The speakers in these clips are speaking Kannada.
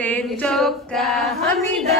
Senjoka Hamida.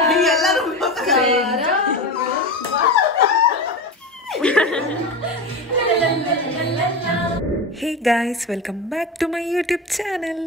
Hey guys, welcome back to my YouTube channel.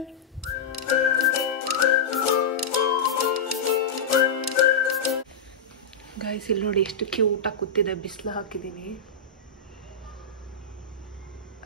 Guys, ಇಲ್ಲಿ ನೋಡಿ ಎಷ್ಟು ಕ್ಯೂಟ್ ಆಗಿ ಕೂತಿದೆ. ಬಿಸಿಲು ಹಾಕಿದ್ದೀನಿ,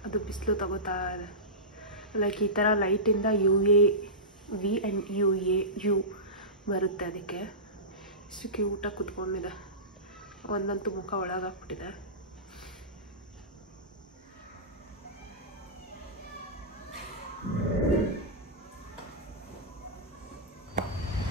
ಅದು ಬಿಸಿಲು ತಗೋತಾ ಇದೆ. ಲೈಕ್ ಈ ಥರ ಲೈಟಿಂದ UAV and UAU ಬರುತ್ತೆ. ಅದಕ್ಕೆ ಇಷ್ಟು ಕ್ಯೂಟಾಗಿ ಕುತ್ಕೊಂಡಿದೆ. ಒಂದಂತೂ ಮುಖ ಒಳಗಾಕ್ಬಿಟ್ಟಿದೆ.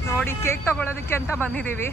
ನೋಡಿ, ಕೇಕ್ ತಗೊಳ್ಳೋದಕ್ಕೆ ಅಂತ ಬಂದಿದ್ದೀವಿ.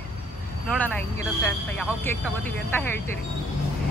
ನೋಡೋಣ ಹೆಂಗಿರುತ್ತೆ ಅಂತ. ಯಾವ ಕೇಕ್ ತಗೋತೀವಿ ಅಂತ ಹೇಳ್ತೀನಿ.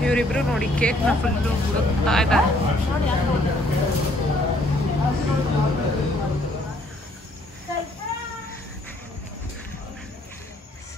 ಇವರಿಬ್ರು ನೋಡಿ ಕೇಕ್ನ ಫುಲ್ಲು ಹುಡುಕ್ತಾ ಇದ್ದಾರೆ.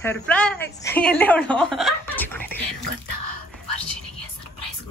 ಸರ್ಪ್ರೈಸ್ ಎಲ್ಲೇ ಅವಳು ಗೊತ್ತಾ? ವರ್ಷಿಣಿಗೆ ಸರ್ಪ್ರೈಸ್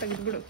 ತೆಗೆದ್ಬಿಡು.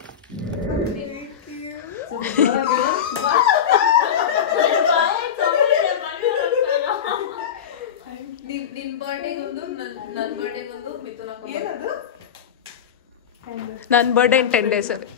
ನನ್ನ ಬರ್ಡೇ ಇನ್ 10 days ಅಲ್ಲಿ.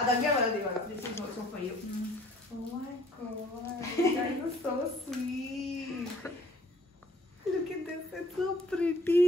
ಅದಂಗೆ ಬರೋದು ಇವಾಗ. This is also for you. Oh my god, that was so sweet. Look at this, it's so pretty.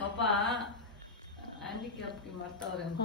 Papa, Andy kept ಮಾಡ್ತಾವ್ರೆ ಅಂತ.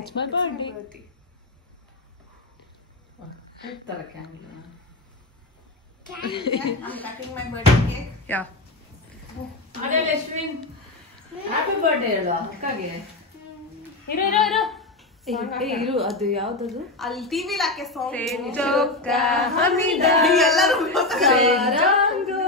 It's my birthday. ಹೋಗ್ತಾರೆ candle. I'm cutting my birthday cake. Yeah. ಅದೇ ಲಕ್ಷ್ಮಿನ್ ಹ್ಯಾಪಿ ಬರ್ತ್ಡೇ ಹೇಳು ಅಕ್ಕಗೆ. ಇರು ಅದು ಯಾವ್ದದು? ಅಲ್ಲಿ ಟಿವಿ ಲಾಕೆ ಸಾಂಗ್. Senjoka Hamida. ಎಲ್ಲರೂ Sarango.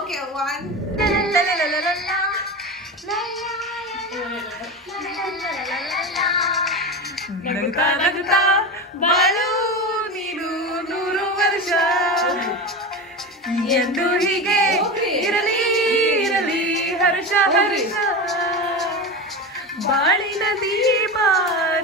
Okay, one. ನಗುತ್ತಾ ನಗುತ್ತಾ ಬಾಳು ನೀನು 100 ವರ್ಷ ಎಂದು ಹೀಗೆ ಇರಲಿ ಇರಲಿ ಹರ್ಷ ಹರ್ಷ. ಬಾಳಿನ ದೀಪ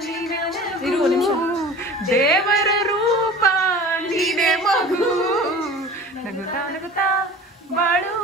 ನೀನೆ, ದೇವರ ರೂಪ ನೀನೆ ಮಗು. ನಗುತ್ತಾ ನಗುತ್ತಾ ಬಾಳು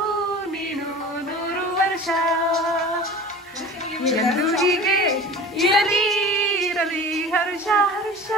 ನೀನು 100 ವರ್ಷ ಎಂದು ಹೀಗೆ ಇರಲಿ ಇರಲಿ ಹರ್ಷ ಹರ್ಷ.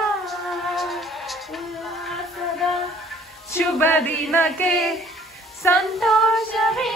ಉಲ್ಲಾಸದ ಶುಭ ದಿನಕ್ಕೆ ಸಂತೋಷವೇ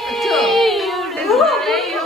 ಉಡುಗೊರೆಯೋ.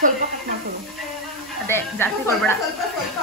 ಸ್ವಲ್ಪ ಕಟ್ ಮಾಡ್ಕೊಳ್ಳು. ಅದೇ ಜಾಸ್ತಿ ಕೊಡ್ಬೇಡ. ಸ್ವಲ್ಪ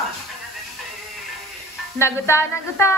ನಗುತ್ತಾ ನಗುತ್ತಾ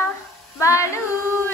ಬಾಳು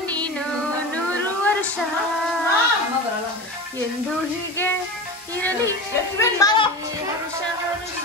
ನೀನು 100 ವರ್ಷ ಎಂದು ಹೀಗೆ ಇರಲಿ ಹರ್ಷ ಹರ್ಷ.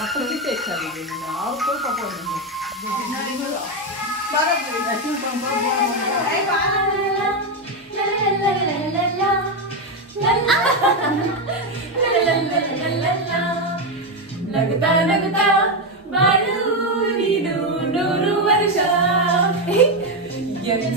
ಮಕ್ಕಳಿಗೆ ಹೆಚ್ಚಾಗಿದೆ ನೀನು ಅವ್ರು ಪಾಪ ನಗುತ್ತಾ ನಗುತ್ತಾ ಬಾಳು ನೀನು 100 ವರ್ಷ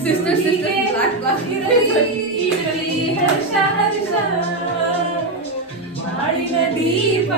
ಸಿಸ್ಟರ್ ಇರಲಿ ಹರ್ಷ ಹರ್ಷ. ಬಾಳಿನ ದೀಪ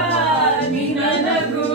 ನಿನ್ನ ನಗು,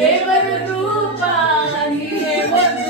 ದೇವರ ರೂಪ ನೀನೇ ಮಗು.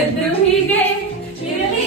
ಎಂದು ಹೀಗೆ ಇರಲಿ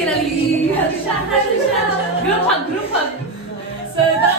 ಇರಲಿ ಹರ್ಷ ಹರ್ಷ ಗ್ರೂಪ್ ಸದಾ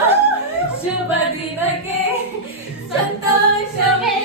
ಶುಭ ದಿನಕ್ಕೆ ಸಂತೋಷವೇ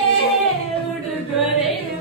ಉಡುಗೊರೆಯು.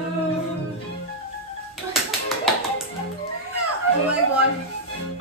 Oh my god.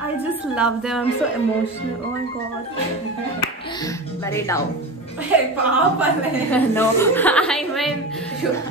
I just love them. I'm so emotional. Oh my god. Very down. Hey, Papa. No, I mean,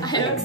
Alex.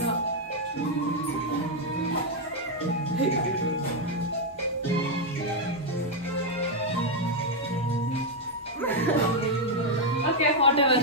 Okay, whatever.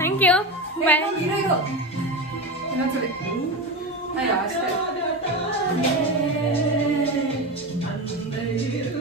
Thank you. Bye. ಇನ್ನೊಂದ್ಸಲಿ. ಅಯ್ಯೋ ಅಷ್ಟೇ.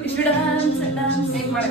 If you dance, dance. ಹೀಗ್ ಮಾಡಿ.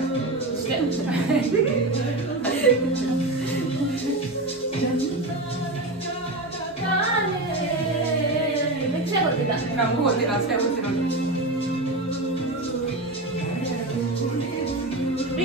ನಮಗೂ ಗೊತ್ತಿಲ್ಲ ಅಷ್ಟೇ ಗೊತ್ತಿರೋದು.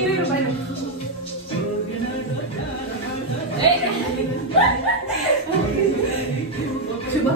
ಇರು ಬೈ ಶುಭ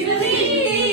ಇರಲಿ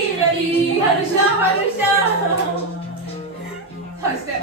ಇರಲಿ ಹರ್ಷ ಹರ್ಷ ಅಷ್ಟೇ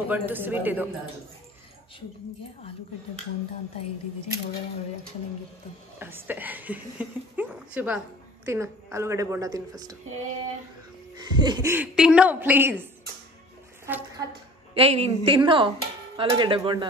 ಒಬ್ಬಟ್ಟು ಸ್ವೀಟ್ ಇದು. ಶುಭನ್ಗೆ ಆಲೂಗಡ್ಡೆ ಬೋಂಡ ಅಂತ ಹೇಳಿದಿರಿ, ನೋಡೋಣ ರಿಯಾಕ್ಷನ್ ಹೆಂಗಿರುತ್ತೆ ಅಷ್ಟೇ. ಶುಭ ತಿನ್ನು, ಆಲೂಗಡ್ಡೆ ಬೋಂಡ ತಿನ್ನು ಫಸ್ಟ್. ತಿನ್ನೋ ಪ್ಲೀಸ್. ಏಯ್ ನೀನು ತಿನ್ನೋ ಆಲೂಗಡ್ಡೆ ಬೋಂಡ.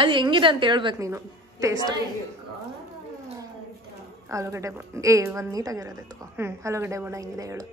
ಅದು ಹೆಂಗಿದೆ ಅಂತ ಹೇಳ್ಬೇಕು ನೀನು. ಟೇಸ್ಟ್ ಆಲೂಗಡ್ಡೆ ಬೋಂಡ ಒಂದು ನೀಟಾಗಿರೋದೆ ತಗೋ. ಆಲೂಗಡ್ಡೆ ಬೋಂಡ ಹೆಂಗಿದೆ ಹೇಳು.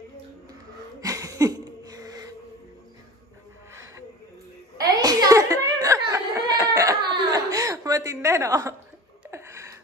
ಮತ್ತಿಂದೇನೋ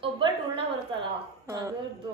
ಒಬ್ಬಟ್ಟು ಉಳ್ಳ ಬರುತ್ತಲ್ಲ ಅದರದ್ದು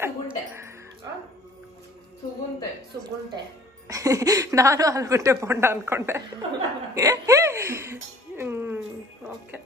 ಸುಗುಂಟೆ ಸುಗುಂಟೆ ಸುಗುಂಟೆ. ನಾನು ಆಲೂಗಡ್ಡೆ ಬೋಂಡ ಅನ್ಕೊಂಡೆ. ಓಕೆ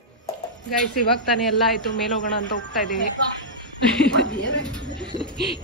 ಗೈಸ್, ಇವಾಗ ತಾನೇ ಎಲ್ಲ ಆಯ್ತು, ಮೇಲೆ ಹೋಗೋಣ ಅಂತ ಹೋಗ್ತಾ ಇದೀವಿ.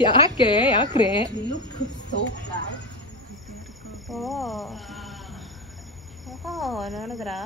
ಯಾಕ್ರೆ ನೋಡಿದ್ರಾ?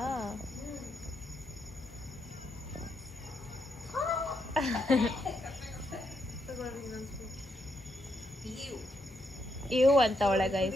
ಇವು ಅಂತ ಒಳ್ಳೆ ಗೈಸ್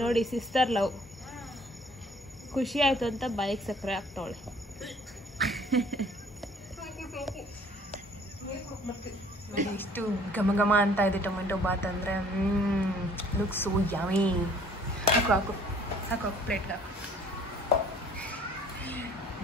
ನೋಡಿ, ಸಿಸ್ಟರ್ ಲವ್. ಖುಷಿ ಆಯ್ತು ಅಂತ ಬಾಯಿಗೆ ಸಕ್ಕರೆ ಆಗ್ತಾವಳೆ. ಇಷ್ಟು ಘಮ ಘಮ ಅಂತ ಇದೆ ಟೊಮೆಟೊ ಬಾತ್ ಅಂದರೆ. Look so yummy. ಹಾಕು ಹಾಕು ಹಾಕು ಪ್ಲೇಟ್ಗೆ ಹಾಕು.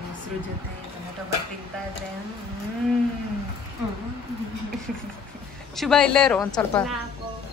ಮೊಸರು ಜೊತೆ ಟೊಮೆಟೊ ಬಾತ್ ತಿಂತಾ ಇದ್ರೆ ಶುಭ ಇಲ್ಲೇ ಇರು ಒಂದು ಸ್ವಲ್ಪ,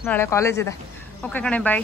ನಾಳೆ ಕಾಲೇಜ್ ಇದೆ. ಓಕೆ ಕಣೆ, ಬಾಯ್.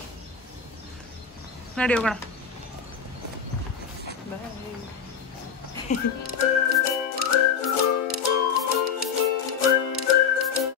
ನಡಿ ಹೋಗೋಣ. ಬಾಯ್.